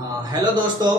Hello दोस्तों।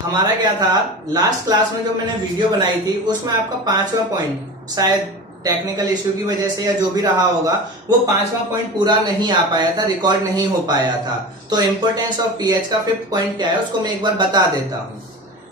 हमारा क्या था, लास्ट क्लास में जो मैंने वीडियो बनाई थी उसमें आपका 5वां पॉइंट शायद टेक्निकल इश्यू की वजह से या जो भी रहा होगा वो 5वां पॉइंट पूरा नहीं आ पाया था, रिकॉर्ड नहीं हो पाया था। तो इम्पोर्टेंस ऑफ पीएच का 5th पॉइंट क्या है उसको मैं एक बार बता देता हूँ।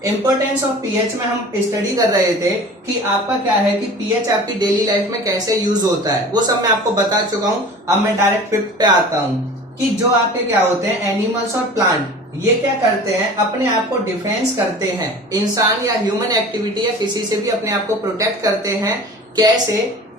इम्पोर्टेंस ऑफ पीएच में हम स्टडी कर रहे थे कि आपका क्या है कि पीएच आपकी डेली लाइफ में कैसे यूज होता है, वो सब मैं आपको बता चुका हूँ। अब मैं डायरेक्ट 5th पे आता हूँ कि जो आपके क्या होते हैं एनिमल्स और प्लांट, ये क्या करते हैं, अपने आप को डिफेंस करते हैं। इंसान या ह्यूमन एक्टिविटी या किसी से भी अपने आप को प्रोटेक्ट करते हैं। कैसे?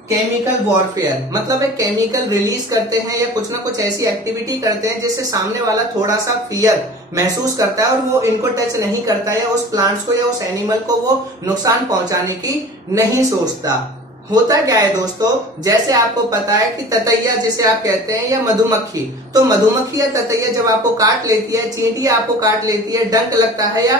केमिकल वॉरफेयर, मतलब एक केमिकल रिलीज करते हैं या कुछ ना कुछ ऐसी एक्टिविटी करते हैं जिससे सामने वाला थोड़ा सा फियर महसूस करता है और वो इनको टच नहीं करता या उस प्लांट्स को या उस एनिमल को वो नुकसान पहुंचाने की नहीं सोचता। होता क्या है दोस्तों, जैसे आपको पता है कि ततैया जिसे आप कहते हैं या मधुमक्खी, तो मधुमक्खी या ततैया जब आपको काट लेती है, चींटी आपको काट लेती है, डंक लगता है या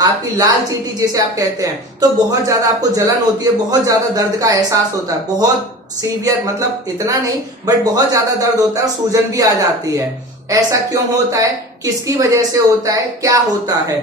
आपकी लाल चींटी जिसे आप कहते हैं, तो बहुत ज्यादा आपको जलन होती है, बहुत ज्यादा दर्द का एहसास होता है, बहुत सीवियर, मतलब इतना नहीं बट बहुत ज्यादा दर्द होता है और सूजन भी आ जाती है। ऐसा क्यों होता है, किसकी वजह से होता है, क्या होता है?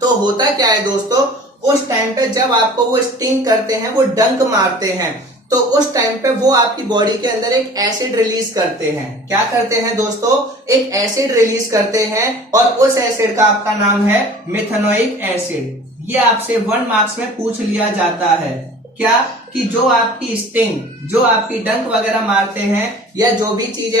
तो होता क्या है दोस्तों, उस टाइम पे जब आपको वो स्टिंग करते हैं, वो डंक मारते हैं, तो उस टाइम पे वो आपकी बॉडी के अंदर एक एसिड रिलीज करते हैं। क्या करते हैं दोस्तों? एक एसिड रिलीज करते हैं और उस एसिड का आपका नाम है मिथेनोइक एसिड। ये आपसे 1 मार्क्स में पूछ लिया जाता है। क्या कि जो आपकी स्टिंग, जो आपकी डंक वगैरह मारते हैं या जो भी चीजें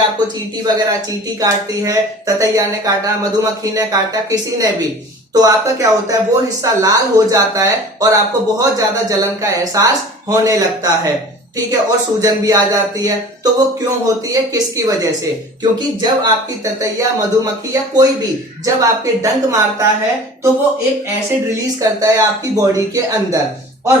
आपको चींटी वगैरह, चींटी काटती है, ततैया ने काटा, मधुमक्खी ने काटा, किसी ने भी, तो आपका क्या होता है, वो हिस्सा लाल हो जाता है और आपको बहुत ज्यादा जलन का एहसास होने लगता है। ठीक है, और सूजन भी आ जाती है। तो वो क्यों होती है, किसकी वजह से? क्योंकि जब आपकी ततैया, मधुमक्खी या कोई भी जब आपके डंक मारता है तो वो एक एसिड रिलीज करता है आपकी बॉडी के अंदर, और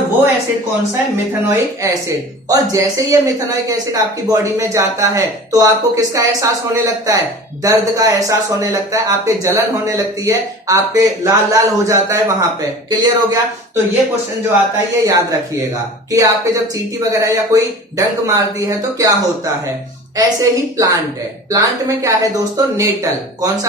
वो एसिड कौन सा है? Methanoic acid. और जैसे ये मिथेनोइक एसिड आपकी बॉडी में जाता है तो आपको किसका एहसास होने लगता है? दर्द का एहसास होने लगता है, आपके जलन होने लगती है, आपके लाल लाल हो जाता है वहां पे। क्लियर हो गया? तो ये क्वेश्चन जो आता है ये याद रखिएगा कि आपके जब चींटी वगैरह या कोई डंक मारती है तो क्या होता है। ऐसे ही प्लांट है, प्लांट में क्या है दोस्तों? नेटल। कौन सा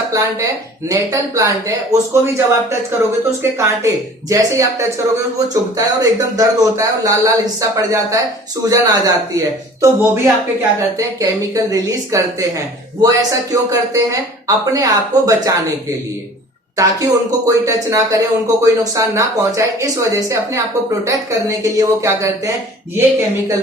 प्लांट है? नेटल प्लांट है। उसको भी जब आप टच करोगे तो उसके कांटे जैसे ही आप टच करोगे वो चुभता है और एकदम दर्द होता है और लाल लाल हिस्सा पड़ जाता है, सूजन आ जाती है। तो वो भी आपके क्या करते हैं? केमिकल रिलीज करते हैं। वो ऐसा क्यों करते हैं? अपने आप को बचाने के लिए, ताकि उनको कोई टच ना करे, उनको कोई नुकसान ना पहुंचाए। इस वजह से अपने आप को प्रोटेक्ट करने के लिए वो क्या करते हैं? ये केमिकल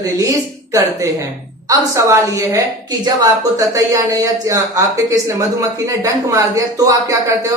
रिलीज करते हैं। अब सवाल ये है कि जब आपको ततैया ने या आपके किसने, मधुमक्खी ने डंक मार दिया तो आप क्या करते हो?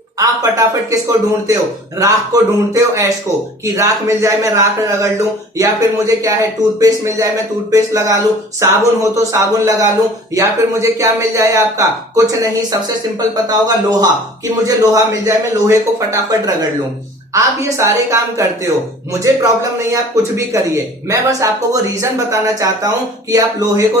आप फटाफट किसको ढूंढते हो? राख को ढूंढते हो, ऐश को, कि राख मिल जाए मैं राख रगड़ लूं, या फिर मुझे क्या है टूथपेस्ट मिल जाए मैं टूथपेस्ट लगा लूं, साबुन हो तो साबुन लगा लूं, या फिर मुझे क्या मिल जाए आपका, कुछ नहीं, सबसे सिंपल पता होगा लोहा, कि मुझे लोहा मिल जाए मैं लोहे को फटाफट रगड़ लूं। आप ये सारे काम करते हो, मुझे प्रॉब्लम नहीं है, आप कुछ भी करिए। मैं बस आपको वो रीजन बताना चाहता हूं कि आप लोहे को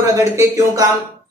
रगड़ के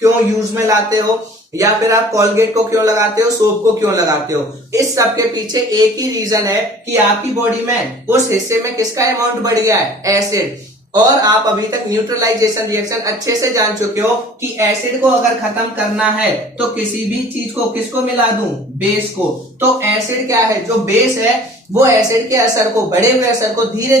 क्यों यूज में लाते हो, या फिर आप कोलगेट को क्यों लगाते हो, सोप को क्यों लगाते हो। इस सब के पीछे एक ही रीजन है कि आपकी बॉडी में उस हिस्से में किसका अमाउंट बढ़ गया है? एसिड। और आप अभी तक न्यूट्रलाइजेशन रिएक्शन अच्छे से जान चुके हो कि एसिड को अगर खत्म करना है तो किसी भी चीज को किसको मिला दूं? बेस को। तो एसिड क्या है? जो बेस है वो एसिड के असर को, बढ़े हुए असर को धीरे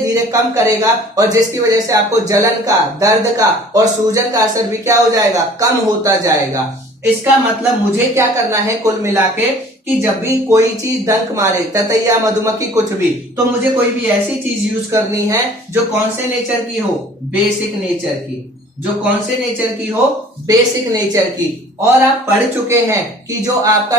धीरे कम करेगा, और जिसकी वजह से आपको जलन का, दर्द का और सूजन का असर भी क्या हो जाएगा? कम होता जाएगा। इसका मतलब मुझे क्या करना है कुल मिला के, कि जब भी कोई चीज डंक मारे, ततैया, मधुमक्खी, कुछ भी, तो मुझे कोई भी ऐसी चीज यूज करनी है जो कौन से नेचर की हो? बेसिक नेचर की। जो कौन से नेचर की हो? बेसिक नेचर की। और आप पढ़ चुके हैं कि जो आपका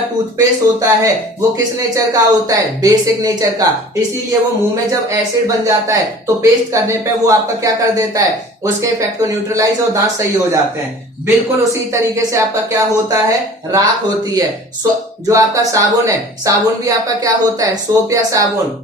टूथपेस्ट होता है वो किस नेचर का होता है? बेसिक नेचर का। इसीलिए वो मुंह में जब एसिड बन जाता है तो पेस्ट करने पे वो आपका क्या कर देता है? उसके इफेक्ट को न्यूट्रलाइज और दांत सही हो जाते हैं। बिल्कुल उसी तरीके से आपका क्या होता है? राख होती है। जो आपका साबुन है, साबुन भी आपका क्या होता है? सोप या साबुन,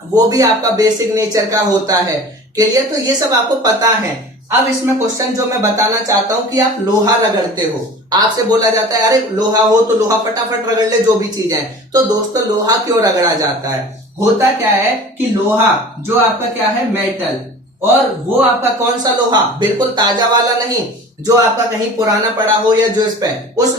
वो भी आपका बेसिक नेचर का होता है। क्लियर? तो ये सब आपको पता है। अब इसमें क्वेश्चन जो मैं बताना चाहता हूं कि आप लोहा रगड़ते हो, आपसे बोला जाता है अरे लोहा हो तो लोहा फटाफट रगड़ ले, जो भी चीज है। तो दोस्तों लोहा क्यों रगड़ा जाता है? होता क्या है कि लोहा जो आपका क्या है? मेटल, और वो आपका कौन सा लोहा, बिल्कुल ताजा वाला नहीं, जो आपका कहीं पुराना पड़ा हो या जो इस पे, उस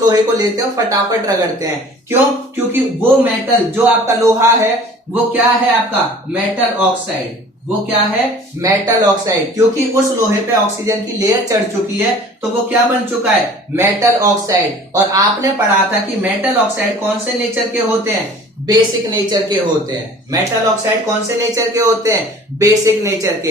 लोहे को लेते हैं फटाफट रगड़ते हैं। क्यों? क्योंकि वो मेटल जो आपका लोहा है वो क्या है आपका मेटल ऑक्साइड, वो क्या है मेटल ऑक्साइड, क्योंकि उस लोहे पे ऑक्सीजन की लेयर चढ़ चुकी है तो वो क्या बन चुका है मेटल ऑक्साइड। और आपने पढ़ा था कि मेटल ऑक्साइड कौन से नेचर के होते हैं, बेसिक नेचर के होते हैं। मेटल ऑक्साइड कौन से नेचर के होते हैं, बेसिक नेचर के।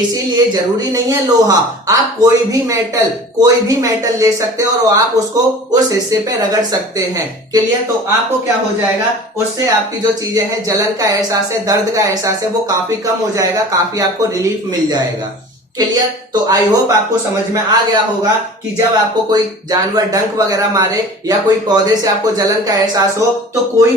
इसीलिए जरूरी नहीं है लोहा, आप कोई भी मेटल ले सकते हैं और आप उसको उस हिस्से पे रगड़ सकते हैं। क्लियर? तो आपको क्या हो जाएगा, उससे आपकी जो चीजें हैं, जलन का एहसास है, दर्द का एहसास है, वो काफी कम हो जाएगा, काफी आपको रिलीफ मिल जाएगा। क्लियर? तो आई होप आपको समझ में आ गया होगा कि जब आपको कोई जानवर डंक वगैरह मारे या कोई पौधे से आपको जलन का एहसास हो, तो कोई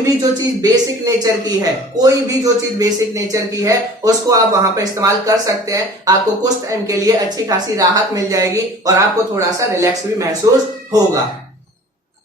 भी जो चीज बेसिक नेचर की है, कोई भी जो चीज बेसिक नेचर की है, उसको आप वहां पे इस्तेमाल कर सकते हैं। आपको कुछ टाइम के लिए अच्छी खासी राहत मिल जाएगी और आपको थोड़ा सा रिलैक्स भी महसूस होगा।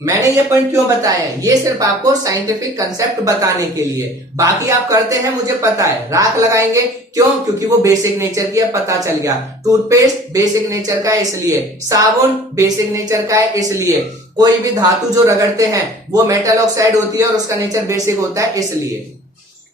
मैंने ये पॉइंट क्यों बताया, ये सिर्फ आपको साइंटिफिक कंसेप्ट बताने के लिए। बाकी आप करते हैं मुझे पता है, राख लगाएंगे क्यों, क्योंकि वो बेसिक नेचर की है, पता चल गया। टूथपेस्ट बेसिक नेचर का है इसलिए, साबुन बेसिक नेचर का है इसलिए, कोई भी धातु जो रगड़ते हैं वो मेटल ऑक्साइड होती है और उसका नेचर बेसिक होता है इसलिए।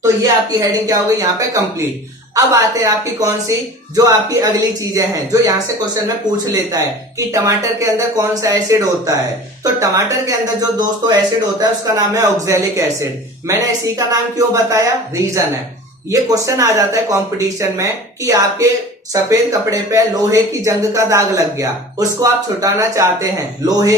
तो ये आपकी हेडिंग क्या हो गई यहाँ पे कंप्लीट। अब आते हैं आपकी कौन सी, जो आपकी अगली चीजें हैं, जो यहां से क्वेश्चन में पूछ लेता है कि टमाटर के अंदर कौन सा एसिड होता है। तो टमाटर के अंदर जो दोस्तों एसिड होता है उसका नाम है ऑक्सैलिक एसिड। मैंने इसी का नाम क्यों बताया, रीजन है, ये क्वेश्चन आ जाता है कंपटीशन में कि आपके सफेद कपड़े पे लोहे की जंग का दाग लग गया, उसको आप छुटाना चाहते हैं, लोहे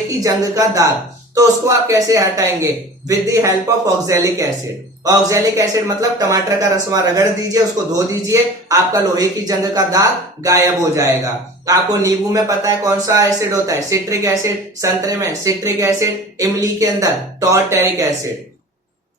की जंग का दाग, तो उसको आप कैसे हटाएंगे, with the help of oxalic acid. Oxalic acid मतलब टमाटर का रस रगड़ दीजिए, उसको धो दीजिए, आपका लोहे की जंग का दाग गायब हो जाएगा। आपको नींबू में पता है कौन सा एसिड होता है, सिट्रिक एसिड, संतरे में सिट्रिक एसिड, इमली के अंदर टार्टरिक एसिड,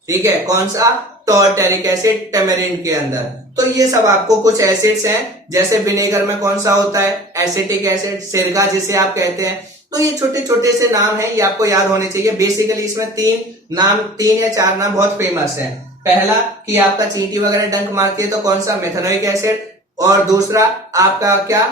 ठीक है, कौन सा टार्टरिक एसिड टेमेरिंड के अंदर। तो ये सब आपको कुछ एसिड्स हैं, जैसे विनेगर में कौन सा होता है एसिटिक एसिड, सिरका जिसे आप कहते हैं। तो ये छोटे छोटे से नाम हैं, ये आपको याद होने चाहिए। बेसिकली इसमें तीन या चार नाम बहुत फेमस हैं। पहला कि आपका चींटी वगैरह डंक मारती है तो कौन सा, मेथनोइक एसिड। और दूसरा आपका क्या,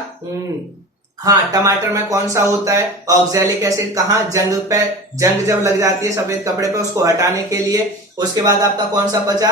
हाँ, टमाटर में कौन सा होता है ऑक्सैलिक एसिड। कहाँ, जंग पे, जंग जब लग जाती है सफेद कपड़े पे उसको हटाने के लिए। उसके बाद आपका कौन सा बचा,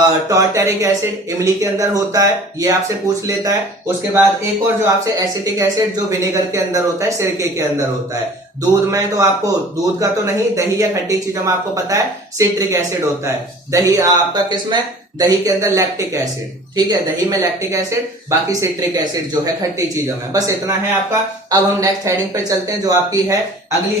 टार्टरिक एसिड, इमली के अंदर होता है, ये आपसे पूछ लेता है। उसके बाद एक और जो आपसे एसिटिक एसिड जो विनेगर के अंदर होता है, सिरके के अंदर होता है। दूध में तो आपको, दूध का तो नहीं, दही या खट्टी चीजों में आपको पता है सिट्रिक एसिड होता है। दही आपका किसमें, दही के अंदर लैक्टिक एसिड, ठीक है, दही में लैक्टिक एसिड, बाकी सिट्रिक एसिड जो है खट्टी चीजों में। बस इतना है आपका। अब हम नेक्स्ट हेडिंग पे चलते हैं, जो आपकी है अगली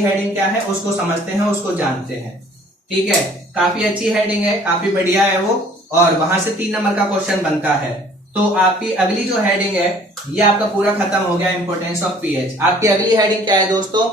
हेडिंग क्या है उसको समझते हैं, उसको जानते हैं। ठीक है, काफी अच्छी हेडिंग है, काफी बढ़िया है वो, और वहां से 3 नंबर का क्वेश्चन बनता है। तो आपकी अगली जो हेडिंग है ये आपका पूरा खत्म हो गया, इंपोर्टेंस ऑफ पीएच। आपकी अगली हेडिंग क्या है दोस्तों,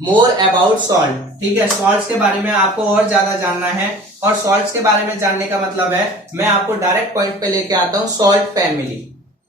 मोर अबाउट सॉल्ट। ठीक है, सॉल्ट्स के बारे में आपको और ज्यादा जानना है, और सॉल्ट्स के बारे में जानने का मतलब है मैं आपको डायरेक्ट पॉइंट पे लेके आता हूं, सॉल्ट फैमिली।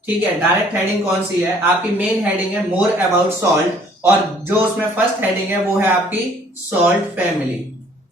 ठीक है, डायरेक्ट हेडिंग कौन सी है, आपकी मेन हेडिंग है मोर अबाउट सॉल्ट, और जो उसमें फर्स्ट हेडिंग है वो है आपकी सॉल्ट फैमिली।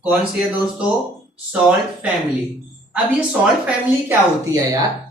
कौन सी है दोस्तों, सॉल्ट फैमिली। अब ये सॉल्ट फैमिली क्या होती है यार,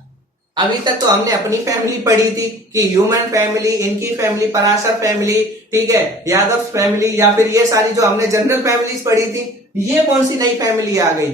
अभी तक तो हमने अपनी फैमिली पढ़ी थी कि ह्यूमन फैमिली, इनकी फैमिली, पराशर फैमिली, ठीक है, यादव फैमिली, या फिर ये सारी जो हमने जनरल फैमिलीज पढ़ी थी। ये कौन सी नई फैमिली आ गई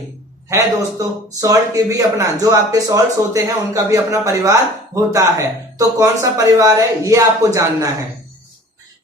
है दोस्तों, सॉल्ट के भी अपना, जो आपके सॉल्ट्स होते हैं उनका भी अपना परिवार होता है। तो कौन सा परिवार है ये आपको जानना है।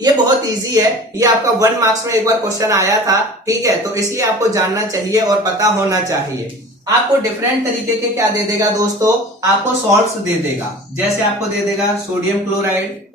ये बहुत इजी है, ये आपका 1 मार्क्स में एक बार क्वेश्चन आया था। ठीक है, तो इसलिए आपको जानना चाहिए और पता होना चाहिए। आपको डिफरेंट तरीके के क्या दे देगा दोस्तों, आपको सॉल्ट्स दे देगा। जैसे आपको दे देगा sodium chloride,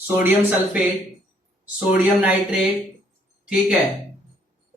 sodium sulphate, sodium nitrate, ठीक है,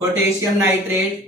पोटेशियम नाइट्रेट।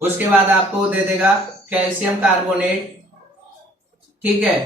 उसके बाद आपको दे देगा कैल्शियम कार्बोनेट, ठीक है,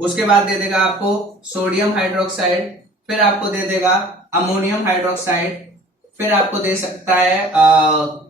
उसके बाद दे देगा आपको सोडियम हाइड्रोक्साइड, फिर आपको दे देगा अमोनियम हाइड्रोक्साइड, फिर आपको दे सकता है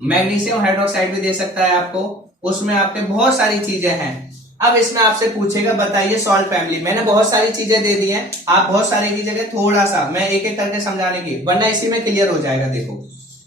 मैग्नीशियम हाइड्रोक्साइड भी दे सकता है आपको। उसमें आपके बहुत सारी चीजें हैं। अब इसमें आपसे पूछेगा बताइए सॉल्ट फैमिली, मैंने बहुत सारी चीजें दे दी हैं, आप बहुत सारे की जगह थोड़ा सा मैं एक एक करके समझाने की, वरना इसी में क्लियर हो जाएगा। देखो,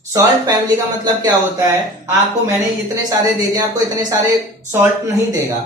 सॉल्ट फैमिली का मतलब क्या होता है, आपको मैंने इतने सारे दे दिए, आपको इतने सारे सॉल्ट नहीं देगा।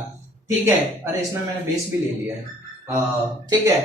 ठीक है, अरे इसमें मैंने बेस भी ले लिया है, ठीक है,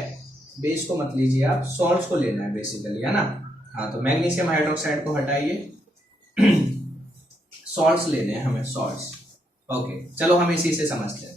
बेस को मत लीजिए आप, सॉल्ट्स को लेना है बेसिकली, है ना। हाँ, तो मैग्नीशियम हाइड्रोक्साइड को हटाइए, सॉल्ट्स लेने हैं हमें, सॉल्ट्स। ओके, चलो हम इसी से समझते हैं।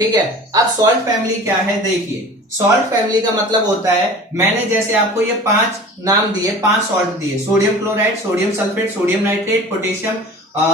ठीक है, अब सॉल्ट फैमिली क्या है देखिए। सॉल्ट फैमिली का मतलब होता है, मैंने जैसे आपको ये 5 नाम दिए, 5 सॉल्ट दिए, sodium chloride, sodium sulphate, sodium nitrate, potassium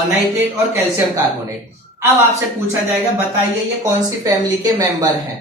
nitrate और कैल्शियम कार्बोनेट। अब आपसे पूछा जाएगा बताइए ये कौन सी फैमिली के मेंबर हैं।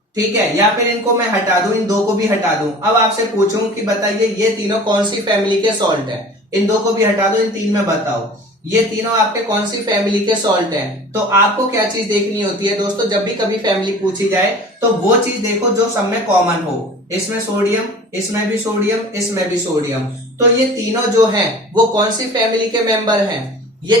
ठीक है, या फिर इनको मैं हटा दूं, इन दो को भी हटा दूं। अब आपसे पूछूं कि बताइए ये तीनों कौन सी फैमिली के सॉल्ट है, इन दो को भी हटा दो, इन तीन में बताओ ये तीनों आपके कौन सी फैमिली के सॉल्ट हैं। तो आपको क्या चीज देखनी होती है दोस्तों, जब भी कभी फैमिली पूछी जाए तो वो चीज देखो जो सब में कॉमन हो। इसमें सोडियम, इसमें भी सोडियम, इसमें भी सोडियम, तो ये तीनों जो हैं वो कौन सी फैमिली के मेंबर हैं। ये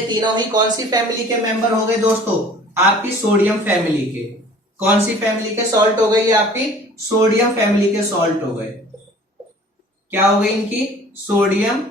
तीनों ही कौन सी फैमिली के मेंबर हो गए दोस्तों, आपकी सोडियम फैमिली के। कौन सी फैमिली के सॉल्ट हो गई, आपकी सोडियम फैमिली के सॉल्ट हो गए। क्या हो गई इनकी, सोडियम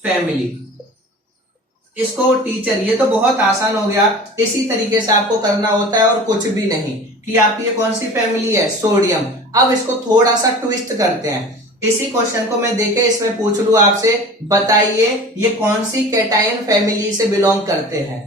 फैमिली। इसको टीचर, ये तो बहुत आसान हो गया, इसी तरीके से आपको करना होता है और कुछ भी नहीं, कि आपकी ये कौन सी फैमिली है, सोडियम। अब इसको थोड़ा सा ट्विस्ट करते हैं। इसी क्वेश्चन को मैं देखे इसमें पूछ लूं आपसे, बताइए ये कौन सी कैटायन फैमिली से बिलोंग करते हैं।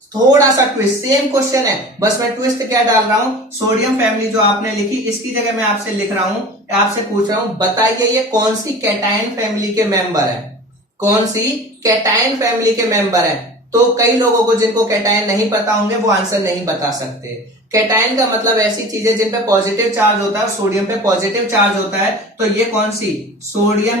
थोड़ा सा ट्विस्ट, सेम क्वेश्चन है, बस मैं ट्विस्ट क्या डाल रहा हूं, सोडियम फैमिली जो आपने लिखी इसकी जगह मैं आपसे लिख रहा हूं, आपसे पूछ रहा हूं बताइए ये कौन सी कैटायन फैमिली के मेंबर है, कौन सी कैटायन फैमिली के मेंबर है। तो कई लोगों को जिनको कैटायन नहीं पता होंगे वो आंसर नहीं बता सकते। कैटायन का मतलब ऐसी चीजें जिन पे पॉजिटिव चार्ज होता है और सोडियम पे पॉजिटिव चार्ज होता है, तो ये कौन सी, सोडियम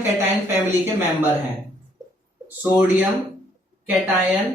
कैटायन फैमिली के मेंबर हैं, सोडियम कैटायन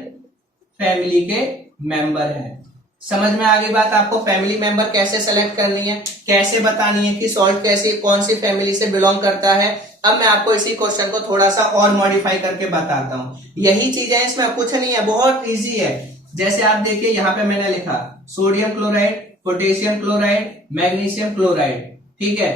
फैमिली के मेंबर हैं। समझ में आ गई बात, आपको फैमिली मेंबर कैसे सेलेक्ट करनी है, कैसे बतानी है कि सॉल्ट कैसी कौन सी फैमिली से बिलोंग करता है। अब मैं आपको इसी क्वेश्चन को थोड़ा सा और मॉडिफाई करके बताता हूं। यही चीजें इसमें कुछ नहीं है, बहुत इजी है। जैसे आप देखिए यहाँ पे मैंने लिखा sodium chloride, potassium chloride, magnesium chloride, ठीक है।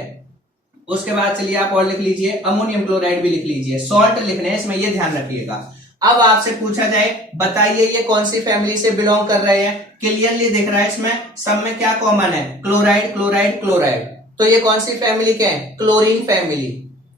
उसके बाद चलिए आप और लिख लीजिए, अमोनियम क्लोराइड भी लिख लीजिए। सॉल्ट लिखने हैं इसमें, ये ध्यान रखिएगा। अब आपसे पूछा जाए बताइए ये कौन सी फैमिली से बिलोंग कर रहे हैं, क्लियरली दिख रहा है इसमें सब में क्या कॉमन है, क्लोराइड क्लोराइड क्लोराइड। तो ये कौन सी फैमिली के हैं, क्लोरीन फैमिली।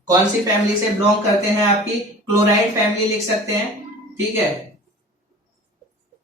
कौन सी फैमिली से बिलोंग करते हैं, आपकी क्लोराइड फैमिली लिख सकते हैं, ठीक है।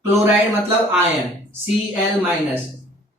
क्लोराइड मतलब आयन, Cl-,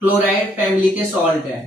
क्लोराइड फैमिली के सॉल्ट है,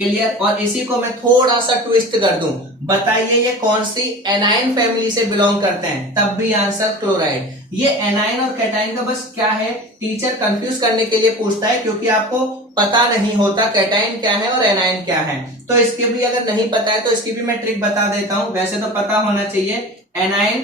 क्लियर। और इसी को मैं थोड़ा सा ट्विस्ट कर दूं, बताइए ये कौन सी एनायन फैमिली से बिलोंग करते हैं, तब भी आंसर क्लोराइड। ये एनायन और कैटायन का बस क्या है, टीचर कंफ्यूज करने के लिए पूछता है, क्योंकि आपको पता नहीं होता कैटायन क्या है और एनायन क्या है। तो इसके भी अगर नहीं पता है तो इसकी भी मैं ट्रिक बता देता हूं, वैसे तो पता होना चाहिए। एनायन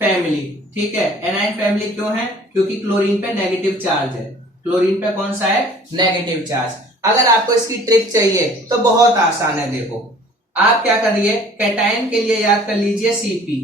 फैमिली, ठीक है। एनायन फैमिली क्यों है, क्योंकि क्लोरीन पे नेगेटिव चार्ज है, क्लोरीन पे कौन सा है, नेगेटिव चार्ज। अगर आपको इसकी ट्रिक चाहिए तो बहुत आसान है, देखो आप क्या करिए, कैटायन के लिए याद कर लीजिए Cp,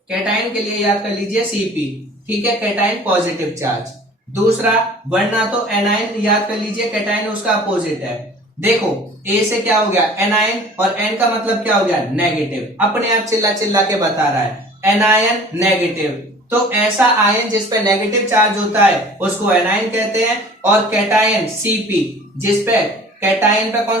कैटायन के लिए याद कर लीजिए Cp, ठीक है, कैटायन पॉजिटिव चार्ज। दूसरा, वरना तो एनायन याद कर लीजिए, कैटायन उसका अपोजिट है। देखो A से क्या हो गया, एनायन, और N का मतलब क्या हो गया, नेगेटिव। अपने आप चिल्ला चिल्ला के बता रहा है, एनायन नेगेटिव। तो ऐसा आयन जिसपे नेगेटिव चार्ज होता है उसको एनायन कहते हैं, और कैटायन Cp जिसपे कैटायन पे कौन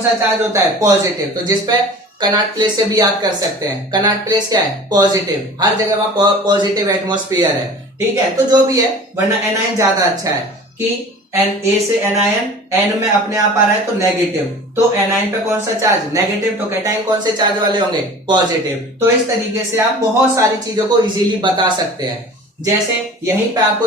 सा चार्ज होता है, पॉजिटिव। तो जिसपे कनाट प्लेस से भी याद कर सकते हैं, कनाट प्लेस क्या है, पॉजिटिव, हर जगह वहां पॉजिटिव एटमॉस्फेयर है, ठीक है। तो जो भी है, वरना एनायन ज्यादा अच्छा है कि A से एनायन, N में अपने आप आ रहा है तो नेगेटिव, तो एनायन पे कौन सा चार्ज, नेगेटिव, तो कैटायन कौन से चार्ज वाले होंगे, पॉजिटिव। तो इस तरीके से आप बहुत सारी चीजों को इजीली बता सकते हैं। जैसे यहीं पे आपको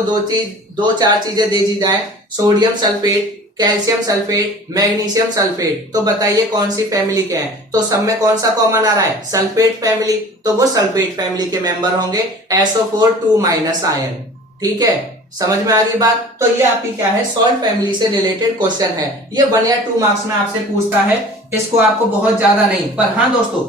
दो चार चीजें दे दी जाए, sodium sulphate, calcium sulphate, magnesium sulphate, तो बताइए कौन सी फैमिली के हैं। तो सब में कौन सा कॉमन आ रहा है, सल्फेट फैमिली, तो वो सल्फेट फैमिली के मेंबर होंगे, SO4 2- आयन, ठीक है। समझ में आ गई बात। तो ये आपकी क्या है, सॉल्ट फैमिली से रिलेटेड क्वेश्चन है। ये 1 या 2 मार्क्स में आपसे पूछता है, इसको आपको बहुत ज्यादा नहीं, पर हाँ दोस्तों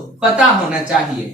पता होना चाहिए।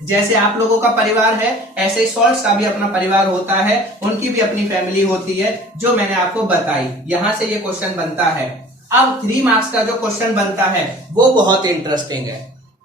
जैसे आप लोगों का परिवार है, ऐसे ही सॉल्ट्स का भी अपना परिवार होता है, उनकी भी अपनी फैमिली होती है, जो मैंने आपको बताई। यहां से ये क्वेश्चन बनता है। अब 3 मार्क्स का जो क्वेश्चन बनता है वो बहुत इंटरेस्टिंग है।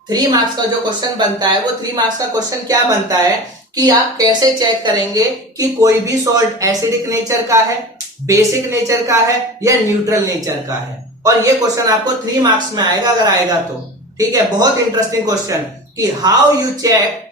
3 मार्क्स का जो क्वेश्चन बनता है, वो 3 मार्क्स का क्वेश्चन क्या बनता है कि आप कैसे चेक करेंगे कि कोई भी सॉल्ट एसिडिक नेचर का है, बेसिक नेचर का है या न्यूट्रल नेचर का है। और ये क्वेश्चन आपको 3 मार्क्स में आएगा अगर आएगा तो। ठीक है, बहुत इंटरेस्टिंग क्वेश्चन कि how you check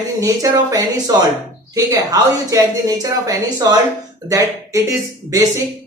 the nature of any salt. ठीक है, how you check the nature of any salt that it is basic,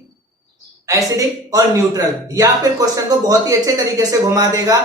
acidic और न्यूट्रल। या फिर क्वेश्चन को बहुत ही अच्छे तरीके से घुमा देगा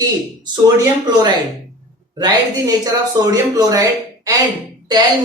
कि sodium chloride, right the nature of sodium chloride and tell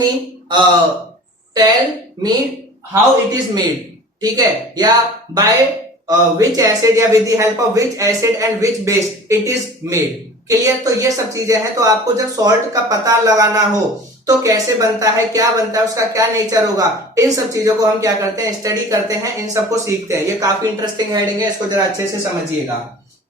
me how it is made. ठीक है, या बाय विच एसिड या with the help of which acid and which base it is made. Clear, तो ये सब चीजें हैं। तो आपको जब सॉल्ट का पता लगाना हो तो कैसे बनता है, क्या बनता है, उसका क्या नेचर होगा, इन सब चीजों को हम क्या करते हैं, स्टडी करते हैं, इन सबको सीखते हैं। ये काफी इंटरेस्टिंग हेडिंग है, इसको जरा अच्छे से समझिएगा।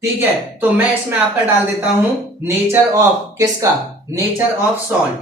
ठीक है, तो मैं इसमें आपका डाल देता हूं नेचर ऑफ, किसका, नेचर ऑफ सॉल्ट।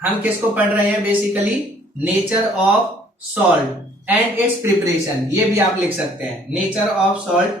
हम किसको पढ़ रहे हैं, basically nature of salt and it's preparation. ये भी आप लिख सकते हैं, nature of salt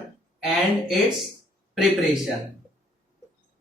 and it's preparation.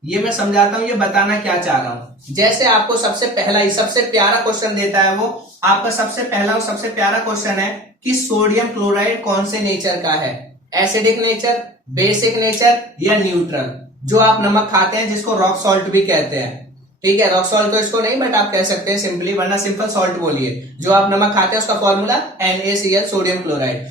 ये मैं समझाता हूं, ये बताना क्या चाह रहा हूं। जैसे आपको सबसे पहला ही सबसे प्यारा क्वेश्चन देता है, वो आपका सबसे पहला और सबसे प्यारा क्वेश्चन है कि सोडियम क्लोराइड कौन से नेचर का है, एसिडिक नेचर, बेसिक नेचर या न्यूट्रल। जो आप नमक खाते हैं जिसको रॉक सॉल्ट भी कहते हैं। ठीक है, रॉक सॉल्ट तो इसको नहीं, बट आप कह सकते हैं सिंपली, वरना सिंपल सॉल्ट बोलिए। जो आप नमक खाते हैं उसका फॉर्मूला NaCl, सोडियम क्लोराइड।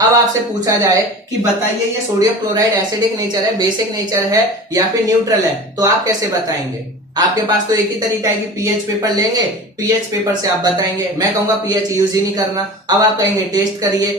अब आपसे पूछा जाए कि बताइए ये सोडियम क्लोराइड एसिडिक नेचर है, बेसिक नेचर है या फिर न्यूट्रल है, तो आप कैसे बताएंगे। आपके पास तो एक ही तरीका है कि पीएच पेपर लेंगे, पीएच पेपर से आप बताएंगे। मैं कहूंगा पीएच यूज ही नहीं करना। अब आप कहेंगे टेस्ट करिए,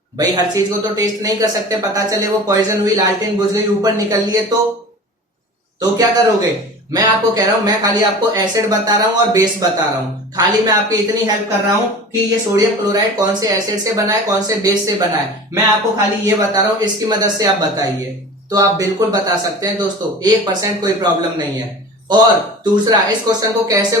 भाई हर चीज को तो टेस्ट नहीं कर सकते, पता चले वो पॉइजन हुई, लालटेन बुझ गई, ऊपर निकल लिए तो क्या करोगे। मैं आपको कह रहा हूं, मैं खाली आपको एसिड बता रहा हूं और बेस बता रहा हूं। खाली मैं आपकी इतनी हेल्प कर रहा हूं कि ये सोडियम क्लोराइड कौन से एसिड से बना है, कौन से बेस से बना है। मैं आपको खाली ये बता रहा हूं, इसकी मदद से आप बताइए। तो आप बिल्कुल बता सकते हैं दोस्तों, 1% कोई प्रॉब्लम नहीं है। और दूसरा, इस क्वेश्चन को कैसे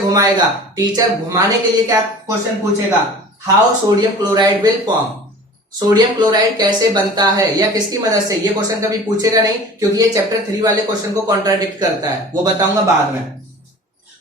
घुमाएगा टीचर, घुमाने के लिए क्या क्वेश्चन पूछेगा, how sodium chloride will form. Sodium chloride कैसे बनता है या किसकी मदद से, ये क्वेश्चन कभी पूछेगा नहीं, क्योंकि ये चैप्टर 3 वाले क्वेश्चन को कॉन्ट्राडिक्ट करता है, वो बताऊंगा बाद में।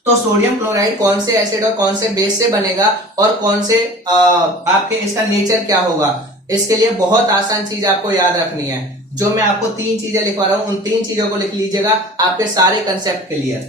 तो सोडियम क्लोराइड कौन से एसिड और कौन से बेस से बनेगा और कौन से आपके इसका नेचर क्या होगा, इसके लिए बहुत आसान चीज आपको याद रखनी है। जो मैं आपको 3 चीजें लिखवा रहा हूं, उन 3 चीजों को लिख लीजिएगा, आपके सारे कंसेप्ट क्लियर।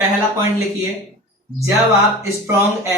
पहला पॉइंट लिखिए, जब आप स्ट्रॉन्ग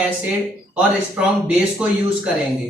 एसिड और स्ट्रॉन्ग बेस को यूज करेंगे।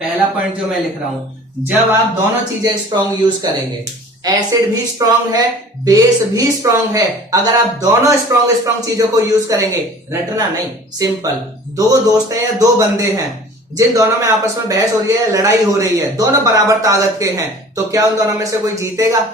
पहला पॉइंट जो मैं लिख रहा हूं, जब आप दोनों चीजें स्ट्रॉन्ग यूज करेंगे, एसिड भी स्ट्रॉन्ग है, बेस भी स्ट्रॉन्ग है, अगर आप दोनों स्ट्रॉन्ग चीजों को यूज करेंगे, रटना नहीं, सिंपल, 2 दोस्त हैं या 2 बंदे हैं, जिन दोनों में आपस में बहस हो रही है, लड़ाई हो रही है, दोनों बराबर ताकत के हैं, तो क्या उन दोनों में से कोई जीतेगा।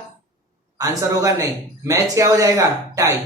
आंसर होगा नहीं। मैच क्या हो जाएगा, टाई।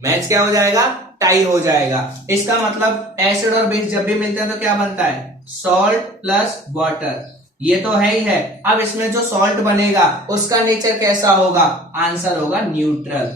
मैच क्या हो जाएगा, टाई हो जाएगा। इसका मतलब एसिड और बेस जब भी मिलते हैं तो क्या बनता है, सॉल्ट प्लस वाटर। ये तो है ही है। अब इसमें जो सॉल्ट बनेगा उसका नेचर कैसा होगा, आंसर होगा न्यूट्रल।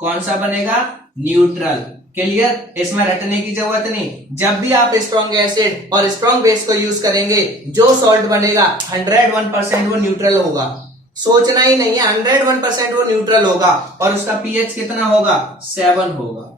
कौन सा बनेगा, न्यूट्रल। क्लियर, इसमें रटने की जरूरत नहीं। जब भी आप स्ट्रॉन्ग एसिड और स्ट्रॉन्ग बेस को यूज करेंगे, जो सॉल्ट बनेगा 101% वो न्यूट्रल होगा। सोचना ही नहीं है, 101% वो न्यूट्रल होगा। और उसका पीएच कितना होगा, 7 होगा।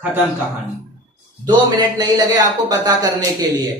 खत्म कहानी। 2 मिनट नहीं लगे आपको पता करने के लिए।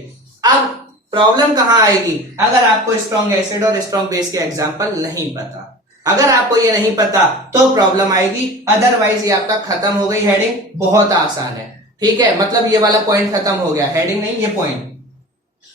अब प्रॉब्लम कहां आएगी, अगर आपको स्ट्रॉन्ग एसिड और स्ट्रॉन्ग बेस के एग्जांपल नहीं पता। अगर आपको ये नहीं पता तो प्रॉब्लम आएगी, अदरवाइज ये आपका खत्म हो गई हेडिंग, बहुत आसान है। ठीक है, मतलब ये वाला पॉइंट खत्म हो गया, हेडिंग नहीं, ये पॉइंट।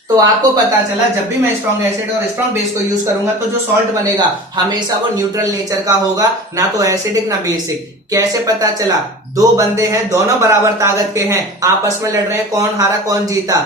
तो आपको पता चला, जब भी मैं स्ट्रॉन्ग एसिड और स्ट्रॉन्ग बेस को यूज करूंगा तो जो सॉल्ट बनेगा हमेशा वो न्यूट्रल नेचर का होगा, ना तो एसिडिक ना बेसिक। कैसे पता चला, 2 बंदे हैं, दोनों बराबर ताकत के हैं, आपस में लड़ रहे हैं, कौन हारा कौन जीता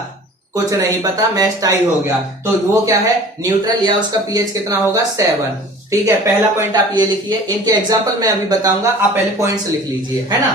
कुछ नहीं पता, मैच टाई हो गया, तो वो क्या है, न्यूट्रल, या उसका पीएच कितना होगा, 7। ठीक है, पहला पॉइंट आप ये लिखिए। इनके एग्जांपल मैं अभी बताऊंगा, आप पहले पॉइंट्स लिख लीजिए, है ना।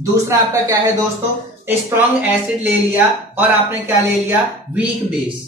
दूसरा आपका क्या है दोस्तों, स्ट्रॉन्ग एसिड ले लिया और आपने क्या ले लिया, वीक बेस।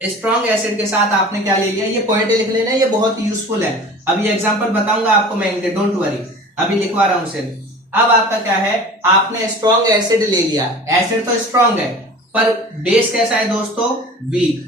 स्ट्रॉन्ग एसिड के साथ आपने क्या ले लिया, ये पॉइंट लिख लेना, ये बहुत यूजफुल है। अभी एग्जांपल बताऊंगा आपको मैं, डोंट वरी, अभी लिखवा रहा हूं सिर्फ। अब आपका क्या है, आपने स्ट्रॉन्ग एसिड ले लिया, एसिड तो स्ट्रॉन्ग है पर बेस कैसा है दोस्तों, वीक।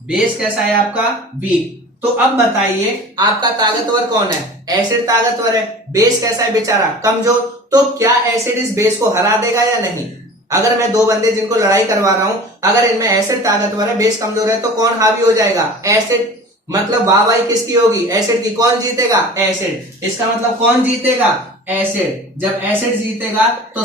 बेस कैसा है आपका, वीक। तो अब बताइए आपका ताकतवर कौन है, एसिड ताकतवर है, बेस कैसा है बेचारा, कमजोर। तो क्या एसिड इस बेस को हरा देगा या नहीं, अगर मैं दो बंदे जिनको लड़ाई करवा रहा हूं, अगर इनमें एसिड ताकतवर है, बेस कमजोर है, तो कौन हावी हो जाएगा? एसिड। मतलब वाहवाही किसकी होगी? एसिड की। कौन जीतेगा? एसिड। इसका मतलब कौन जीतेगा? एसिड। जब एसिड जीतेगा तो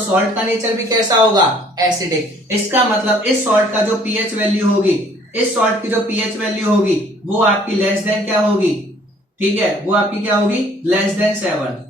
सॉल्ट का नेचर भी कैसा होगा? एसिडिक। इसका मतलब इस सॉल्ट का जो पीएच वैल्यू होगी, इस सॉल्ट की जो पीएच वैल्यू होगी वो आपकी लेस देन क्या होगी? ठीक है, वो आपकी क्या होगी? Less than 7।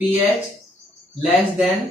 PH less than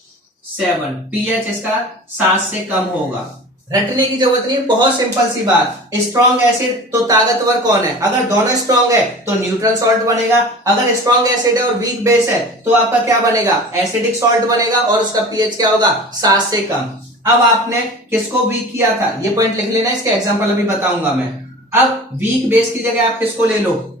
7। PH इसका 7 से कम होगा। रटने की जरूरत नहीं, बहुत सिंपल सी बात। स्ट्रॉन्ग एसिड तो ताकतवर कौन है? अगर दोनों स्ट्रॉन्ग है तो न्यूट्रल सॉल्ट बनेगा। अगर स्ट्रॉन्ग एसिड है और वीक बेस है तो आपका क्या बनेगा? एसिडिक सॉल्ट बनेगा और उसका पीएच क्या होगा? 7 से कम। अब आपने किसको वीक किया था, ये पॉइंट लिख लेना, इसके एग्जाम्पल अभी बताऊंगा मैं। अब वीक बेस की जगह आप किसको ले लो?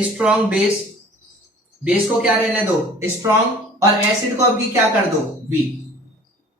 Strong base. बेस को क्या रहने दो? स्ट्रॉन्ग। और एसिड को अभी क्या कर दो? वीक।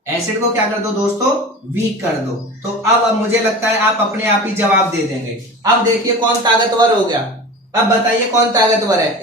एसिड को क्या कर दो दोस्तों? वीक कर दो। तो अब मुझे लगता है आप अपने आप ही जवाब दे देंगे। अब देखिए कौन ताकतवर हो गया। अब बताइए कौन ताकतवर है?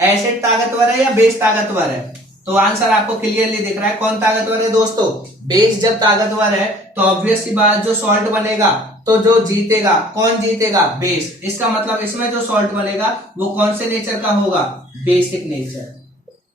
एसिड ताकतवर है या बेस ताकतवर है? तो आंसर आपको क्लियरली दिख रहा है कौन ताकतवर है दोस्तों। बेस जब ताकतवर है तो ऑब्वियस सी बात, जो सॉल्ट बनेगा तो जो जीतेगा, कौन जीतेगा? बेस। इसका मतलब इसमें जो सॉल्ट बनेगा वो कौन से नेचर का होगा? Basic nature.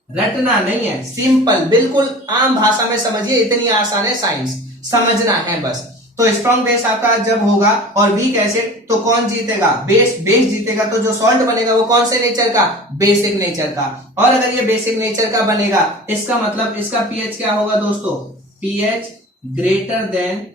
रटना नहीं है, सिंपल, बिल्कुल आम भाषा में समझिए, इतनी आसान है साइंस, समझना है बस। तो स्ट्रॉन्ग बेस आपका जब होगा और वीक एसिड तो कौन जीतेगा? बेस। बेस जीतेगा तो जो सॉल्ट बनेगा वो कौन से नेचर का? बेसिक नेचर का। और अगर ये बेसिक नेचर का बनेगा, इसका मतलब इसका पीएच क्या होगा दोस्तों? PH greater than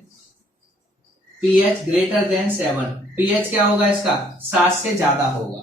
7। पीएच क्या होगा इसका? 7 से ज्यादा होगा।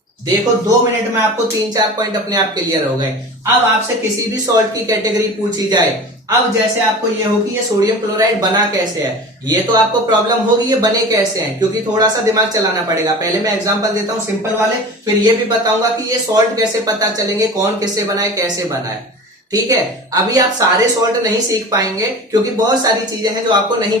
देखो 2 मिनट में आपको 3-4 पॉइंट अपने आप क्लियर हो गए। अब आपसे किसी भी सॉल्ट की कैटेगरी पूछी जाए, अब जैसे आपको ये होगी ये सोडियम क्लोराइड बना कैसे है, ये तो आपको प्रॉब्लम होगी ये बने कैसे हैं, क्योंकि थोड़ा सा दिमाग चलाना पड़ेगा। पहले मैं एग्जांपल देता हूं सिंपल वाले, फिर ये भी बताऊंगा कि ये सॉल्ट कैसे पता चलेंगे, कौन किससे बनाए, कैसे बनाए। ठीक है, अभी आप सारे सॉल्ट नहीं सीख पाएंगे क्योंकि बहुत सारी चीजें हैं जो आपको नहीं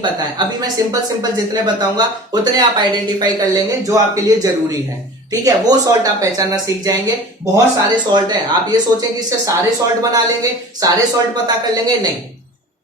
पता है। अभी मैं सिंपल जितने बताऊंगा उतने आप आइडेंटिफाई कर लेंगे जो आपके लिए जरूरी है। ठीक है, वो सॉल्ट आप पहचानना सीख जाएंगे। बहुत सारे सॉल्ट हैं, आप ये सोचें कि इससे सारे सॉल्ट बना लेंगे, सारे सॉल्ट पता कर लेंगे, नहीं।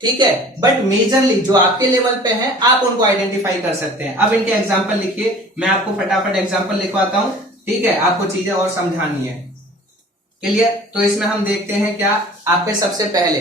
ठीक है, बट मेजरली जो आपके लेवल पे हैं आप उनको आइडेंटिफाई कर सकते हैं। अब इनके एग्जाम्पल लिखिए, मैं आपको फटाफट एग्जाम्पल लिखवाता हूं। ठीक है, आपको चीजें और समझानी है। क्लियर? तो इसमें हम देखते हैं क्या आपके सबसे पहले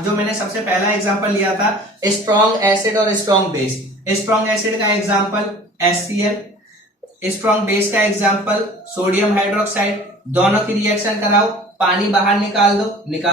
जो मैंने सबसे पहला एग्जांपल लिया था स्ट्रॉन्ग एसिड और स्ट्रॉन्ग बेस। स्ट्रॉन्ग एसिड का एग्जांपल HCl, स्ट्रॉन्ग बेस का एग्जांपल सोडियम हाइड्रोक्साइड। दोनों की रिएक्शन कराओ, पानी बाहर निकाल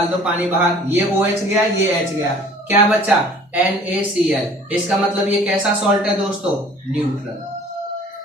दो पानी बाहर। ये OH गया, ये H गया, क्या बचा? NaCl। इसका मतलब ये कैसा सॉल्ट है दोस्तों? न्यूट्रल।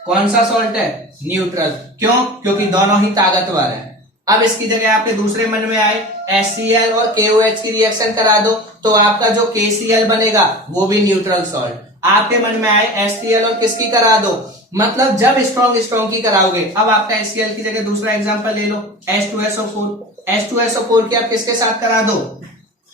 कौन सा सॉल्ट है? न्यूट्रल। क्यों? क्योंकि दोनों ही ताकतवर है। अब इसकी जगह आपके दूसरे मन में आए HCl और KOH की रिएक्शन करा दो तो आपका जो KCl बनेगा वो भी न्यूट्रल सॉल्ट। आपके मन में आए HCl और किसकी करा दो, मतलब जब स्ट्रॉन्ग की कराओगे। अब आपका HCl की जगह दूसरा एग्जांपल ले लो H2SO4। H2SO4 की आप किसके साथ करा दो?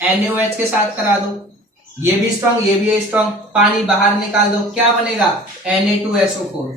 NaOH के साथ करा दो। ये भी स्ट्रॉन्ग, ये भी स्ट्रॉन्ग, पानी बाहर निकाल दो, क्या बनेगा? Na2SO4।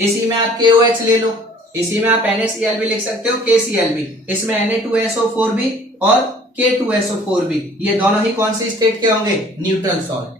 इसी में आप KOH ले लो, इसी में आप NaCl भी लिख सकते हो, KCl भी। इसमें Na2SO4 भी और K2SO4 भी, ये दोनों ही कौन सी स्टेट के होंगे? Neutral salt.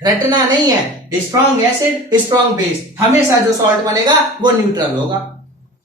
रटना नहीं है, स्ट्रॉन्ग एसिड स्ट्रॉन्ग बेस, हमेशा जो सॉल्ट बनेगा वो न्यूट्रल होगा।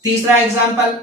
तीसरा एग्जांपल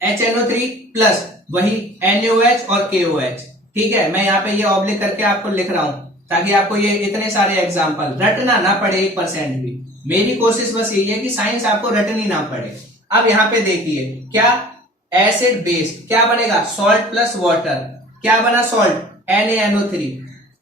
HNO3 प्लस वही NaOH और KOH। ठीक है, मैं यहाँ पे ये ऑब्लिक करके आपको लिख रहा हूं ताकि आपको ये इतने सारे एग्जांपल रटना ना पड़े 1% भी। मेरी कोशिश बस यही है कि साइंस आपको रटनी ना पड़े। अब यहाँ पे देखिए क्या एसिड बेस क्या बनेगा? Salt plus water. क्या बना सॉल्ट?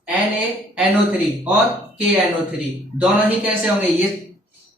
NaNO3 और KNO3। दोनों ही कैसे होंगे?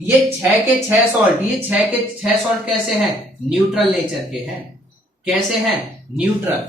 ये 6 के 6 सॉल्ट, ये 6 के 6 सॉल्ट कैसे हैं? न्यूट्रल नेचर के हैं। कैसे हैं? न्यूट्रल।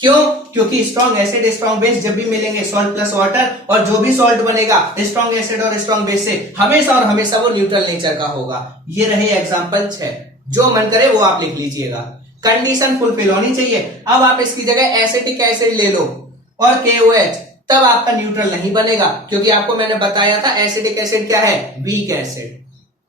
क्यों? क्योंकि स्ट्रॉन्ग एसिड स्ट्रॉन्ग बेस जब भी मिलेंगे सॉल्ट प्लस वाटर, और जो भी सॉल्ट बनेगा स्ट्रॉन्ग एसिड और स्ट्रॉन्ग बेस से हमेशा और हमेशा वो न्यूट्रल नेचर का होगा। ये रहे एग्जांपल 6, जो मन करे वो आप लिख लीजिएगा। कंडीशन फुलफिल होनी चाहिए। अब आप इसकी जगह एसिटिक एसिड ले लो और KOH, तब आपका न्यूट्रल नहीं बनेगा, क्योंकि आपको मैंने बताया था एसिडिक एसिड क्या है? Weak acid.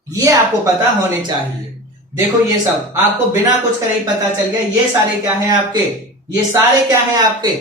ये आपको पता होने चाहिए। देखो ये सब आपको बिना कुछ करे ही पता चल गया। ये सारे क्या है आपके? ये सारे क्या है आपके?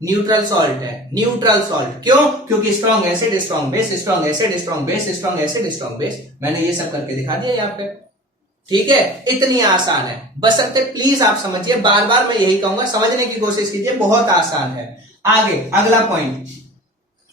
न्यूट्रल सॉल्ट है, न्यूट्रल सॉल्ट। क्यों? क्योंकि strong acid strong base, strong acid strong base, strong acid strong base. मैंने ये सब करके दिखा दिया यहाँ पे। ठीक है, इतनी आसान है, बस सकते प्लीज आप समझिए, बार बार मैं यही कहूंगा, समझने की कोशिश कीजिए, बहुत आसान है। आगे अगला पॉइंट,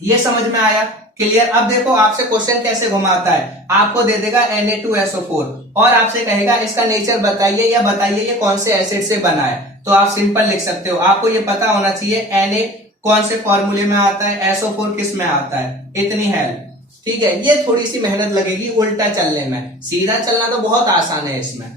ये समझ में आया? क्लियर? अब देखो आपसे क्वेश्चन कैसे घुमाता है, आपको दे देगा Na2SO4 और आपसे कहेगा इसका नेचर बताइए या बताइए ये कौन से एसिड से बना है। तो आप सिंपल लिख सकते हो, आपको ये पता होना चाहिए Na कौन से फॉर्मूले में आता है, SO4 किस में आता है, इतनी हेल्प। ठीक है, ये थोड़ी सी मेहनत लगेगी उल्टा चलने में, सीधा चलना तो बहुत आसान है इसमें।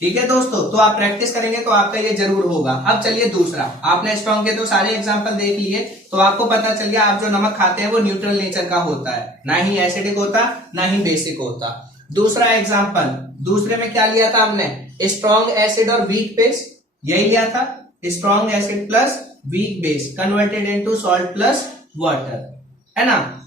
ठीक है दोस्तों, तो आप प्रैक्टिस करेंगे तो आपका ये जरूर होगा। अब चलिए दूसरा, आपने स्ट्रॉन्ग के तो सारे एग्जांपल देख लिए, तो आपको पता चल गया आप जो नमक खाते हैं वो न्यूट्रल नेचर का होता है, ना ही एसिडिक होता ना ही बेसिक होता। दूसरा एग्जांपल, दूसरे में क्या लिया था हमने, स्ट्रॉन्ग एसिड और वीक बेस, यही लिया था, strong acid plus weak base converted into salt plus water, है ना,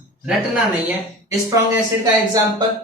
रटना नहीं है। स्ट्रॉन्ग एसिड का एग्जांपल,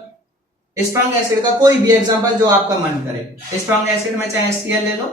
स्ट्रॉन्ग एसिड का कोई भी एग्जांपल जो आपका मन करे। स्ट्रॉन्ग एसिड में चाहे HCl ले लो,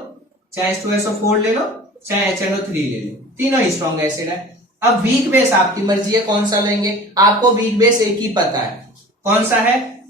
चाहे H2SO4 ले लो, चाहे HNO3 ले लो, तीनों ही स्ट्रॉन्ग एसिड है। अब वीक बेस आपकी मर्जी है कौन सा लेंगे, आपको वीक बेस एक ही पता है, कौन सा है,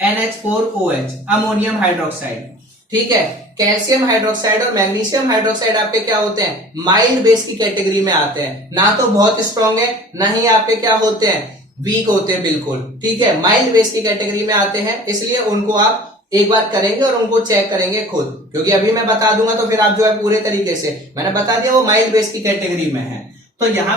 NH4OH, अमोनियम हाइड्रोक्साइड। ठीक है, कैल्शियम हाइड्रोक्साइड और मैग्नीशियम हाइड्रोक्साइड आपके क्या होते हैं, माइल्ड बेस की कैटेगरी में आते हैं, ना तो बहुत स्ट्रॉन्ग है ना ही आपके क्या होते हैं, वीक होते हैं बिल्कुल। ठीक है, माइल्ड बेस की कैटेगरी में आते हैं, इसलिए उनको आप एक बार करेंगे और उनको चेक करेंगे खुद, क्योंकि अभी मैं बता दूंगा तो फिर आप जो है पूरे तरीके से, मैंने बता दिया वो माइल्ड बेस की कैटेगरी में है। तो यहाँ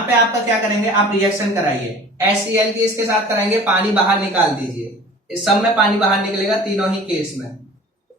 पे आपका क्या करेंगे, आप रिएक्शन कराइए, HCl की इसके साथ कराएंगे, पानी बाहर निकाल दीजिए, इस सब में पानी बाहर निकलेगा तीनों ही केस में।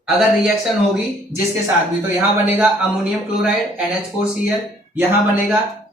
अगर रिएक्शन होगी जिसके साथ भी, तो यहां बनेगा अमोनियम क्लोराइड NH4Cl, यहां बनेगा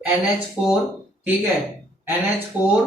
NH4, ठीक है, NH4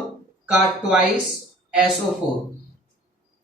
का ट्वाइस SO4,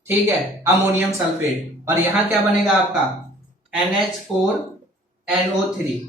ठीक है, अमोनियम सल्फेट, और यहां क्या बनेगा आपका NH4NO3।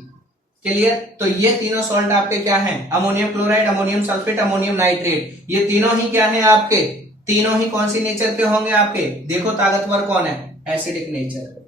क्लियर? तो ये तीनों सॉल्ट आपके क्या हैं, ammonium chloride, ammonium sulphate, ammonium nitrate, ये तीनों ही क्या हैं आपके, तीनों ही कौन सी नेचर के होंगे आपके, देखो ताकतवर कौन है, एसिडिक नेचर,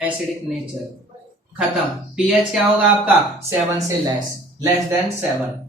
एसिडिक नेचर। खत्म। pH क्या होगा आपका, 7 से लेस देन 7।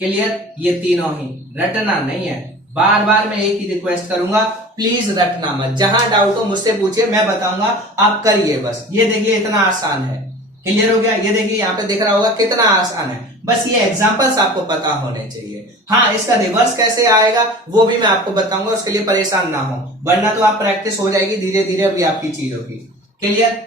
क्लियर? ये तीनों ही, रटना नहीं है, बार बार मैं एक ही रिक्वेस्ट करूंगा, प्लीज रटना मत, जहां डाउट हो मुझसे पूछिए, मैं बताऊंगा, आप करिए बस। ये देखिए इतना आसान है, क्लियर हो गया? ये देखिए यहाँ पे दिख रहा होगा कितना आसान है, बस ये एग्जांपल्स आपको पता होने चाहिए। हाँ, इसका रिवर्स कैसे आएगा वो भी मैं आपको बताऊंगा, उसके लिए परेशान ना हो, वरना तो आप प्रैक्टिस हो जाएगी धीरे धीरे अभी आपकी चीजों की। क्लियर?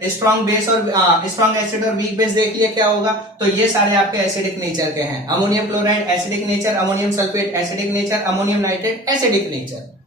स्ट्रॉन्ग बेस और स्ट्रॉन्ग एसिड और वीक बेस देख लिए क्या होगा, तो ये सारे आपके एसिडिक नेचर के हैं, ammonium chloride acidic nature, ammonium sulphate acidic nature, ammonium nitrate acidic nature.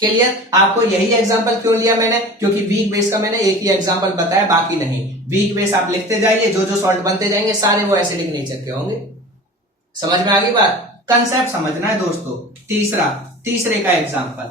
Clear? आपको यही एग्जांपल क्यों लिया मैंने, क्योंकि वीक बेस का मैंने एक ही एग्जांपल बताया, बाकी नहीं। वीक बेस आप लिखते जाइए, जो जो सॉल्ट बनते जाएंगे सारे वो एसिडिक नेचर के होंगे। समझ में आ गई बात? कंसेप्ट समझना है दोस्तों। तीसरे का एग्जांपल,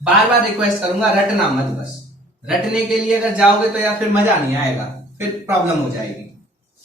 बार बार रिक्वेस्ट करूंगा, रटना मत, बस रटने के लिए अगर जाओगे तो यार फिर मजा नहीं आएगा, फिर प्रॉब्लम हो जाएगी।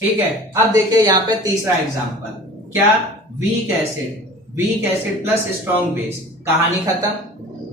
ठीक है, अब देखिए यहाँ पे तीसरा एग्जांपल, क्या, weak acid plus strong base, कहानी खत्म।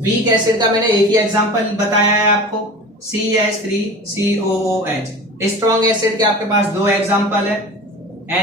वीक एसिड का मैंने एक ही एग्जांपल बताया है आपको, CH3COOH। स्ट्रॉन्ग एसिड के आपके पास दो एग्जांपल है,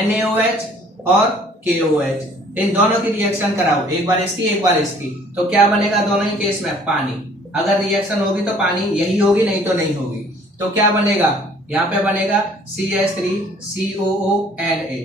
NaOH और KOH। इन दोनों की रिएक्शन कराओ, एक बार इसकी एक बार इसकी, तो क्या बनेगा दोनों ही केस में, पानी। अगर रिएक्शन होगी तो पानी यही होगी, नहीं तो नहीं होगी। तो क्या बनेगा, यहां पे बनेगा CH3COONA,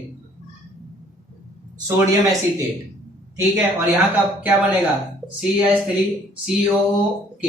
सोडियम एसीटेट। ठीक है, और यहां का क्या बनेगा, CH3COOK,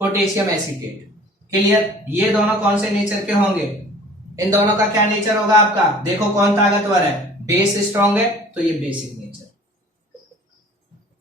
पोटेशियम एसीटेट। क्लियर? ये दोनों कौन से नेचर के होंगे, इन दोनों का क्या नेचर होगा आपका, देखो कौन ताकतवर है, बेस स्ट्रॉन्ग है तो ये बेसिक नेचर,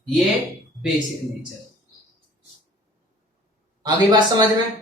ये बेसिक नेचर। आगे बात समझ में?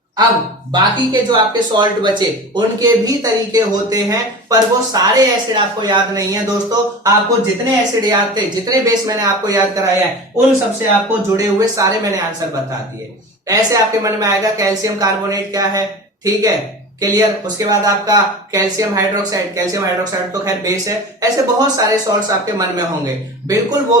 अब बाकी के जो आपके सॉल्ट बचे उनके भी तरीके होते हैं, पर वो सारे एसिड आपको याद नहीं है दोस्तों। आपको जितने एसिड याद थे, जितने बेस मैंने आपको याद कराया है, उन सबसे आपको जुड़े हुए सारे मैंने आंसर बता दिए। ऐसे आपके मन में आएगा कैल्शियम कार्बोनेट क्या है, ठीक है, क्लियर। उसके बाद आपका कैल्शियम हाइड्रोक्साइड तो खैर बेस है। ऐसे बहुत सारे सॉल्ट्स आपके मन में होंगे, बिल्कुल वो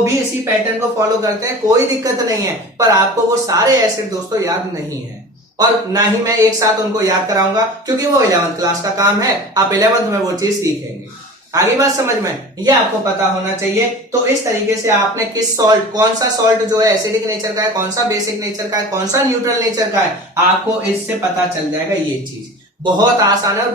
भी इसी पैटर्न को फॉलो करते हैं, कोई दिक्कत नहीं है, पर आपको वो सारे एसिड दोस्तों याद नहीं है। और ना ही मैं एक साथ उनको याद कराऊंगा, क्योंकि वो 11th क्लास का काम है, आप 11th में वो चीज सीखेंगे। आगे बात समझ में, ये आपको पता होना चाहिए। तो इस तरीके से आपने किस सॉल्ट, कौन सा सॉल्ट जो है एसिडिक नेचर का है, कौन सा बेसिक नेचर का है, कौन सा न्यूट्रल नेचर का है, आपको इससे पता चल जाएगा। ये चीज बहुत आसान है और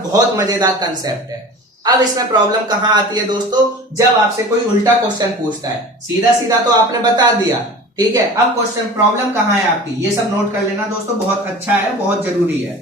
बहुत मजेदार कंसेप्ट है। अब इसमें प्रॉब्लम कहां आती है दोस्तों, जब आपसे कोई उल्टा क्वेश्चन पूछता है। सीधा सीधा तो आपने बता दिया, ठीक है, अब क्वेश्चन प्रॉब्लम कहां है आपकी, ये सब नोट कर लेना दोस्तों, बहुत अच्छा है, बहुत जरूरी है।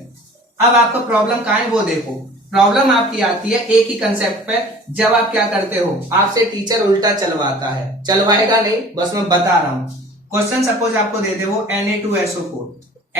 अब आपका प्रॉब्लम कहां है वो देखो। प्रॉब्लम आपकी आती है एक ही कंसेप्ट पे, जब आप क्या करते हो, आपसे टीचर उल्टा चलवाता है, चलवाएगा नहीं, बस मैं बता रहा हूं। क्वेश्चन सपोज आपको दे दे वो Na2SO4,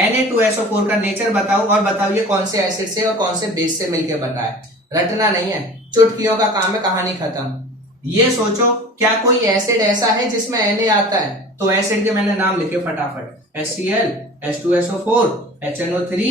Na2SO4 का नेचर बताओ और बताओ ये कौन से एसिड से और कौन से बेस से मिलकर बना है। रटना नहीं है, चुटकियों का काम है, कहानी खत्म। ये सोचो क्या कोई एसिड ऐसा है जिसमें Na आता है, तो एसिड के मैंने नाम लिखे फटाफट, HCl, H2SO4, HNO3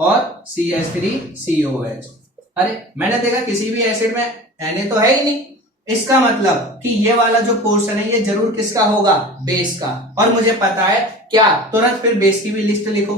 और CH3COH। अरे मैंने देखा किसी भी एसिड में Na तो है ही नहीं, इसका मतलब कि ये वाला जो पोर्शन है ये जरूर किसका होगा, बेस का। और मुझे पता है क्या, तुरंत फिर बेस की भी लिस्ट लिखो,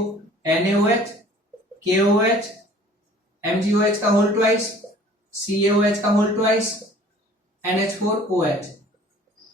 NaOH, KOH, MgOH का होल ट्वाइस, CaOH का होल ट्वाइस, NH4OH।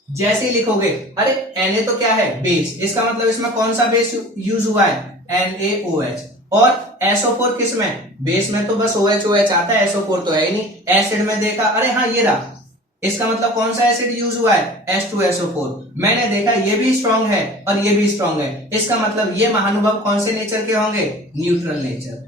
जैसे ही लिखोगे, अरे Na तो क्या है, बेस, इसका मतलब इसमें कौन सा बेस यूज हुआ है, NaOH। और SO4 किस में, बेस में तो बस OH आता है, SO4 तो है ही नहीं। एसिड में देखा, अरे हाँ ये रहा, इसका मतलब कौन सा एसिड यूज हुआ है, H2SO4। मैंने देखा ये भी स्ट्रांग है और ये भी स्ट्रांग है, इसका मतलब ये महानुभाव कौन से नेचर के होंगे, न्यूट्रल नेचर।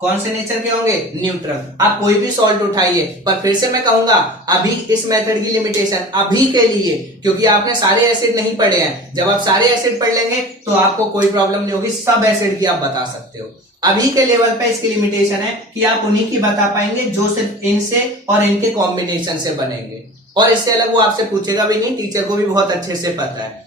कौन से नेचर के होंगे, न्यूट्रल। आप कोई भी सॉल्ट उठाइए, पर फिर से मैं कहूंगा अभी इस मेथड की लिमिटेशन अभी के लिए, क्योंकि आपने सारे एसिड नहीं पढ़े हैं। जब आप सारे एसिड पढ़ लेंगे तो आपको कोई प्रॉब्लम नहीं होगी, सब एसिड की आप बता सकते हो। अभी के लेवल पे इसकी लिमिटेशन है कि आप उन्हीं की बता पाएंगे जो सिर्फ इनसे और इनके कॉम्बिनेशन से बनेंगे, और इससे अलग वो आपसे पूछेगा भी नहीं, टीचर को भी बहुत अच्छे से पता है।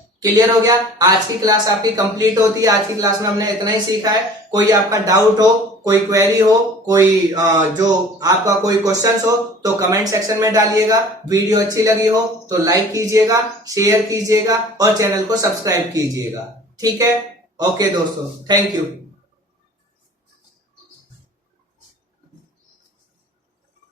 क्लियर हो गया, आज की क्लास आपकी कंप्लीट होती है। आज की क्लास में हमने इतना ही सीखा है। कोई आपका डाउट हो, कोई क्वेरी हो, कोई जो आपका कोई क्वेश्चन हो तो कमेंट सेक्शन में डालिएगा। वीडियो अच्छी लगी हो तो लाइक कीजिएगा, शेयर कीजिएगा और चैनल को सब्सक्राइब कीजिएगा। ठीक है, ओके दोस्तों, थैंक यू।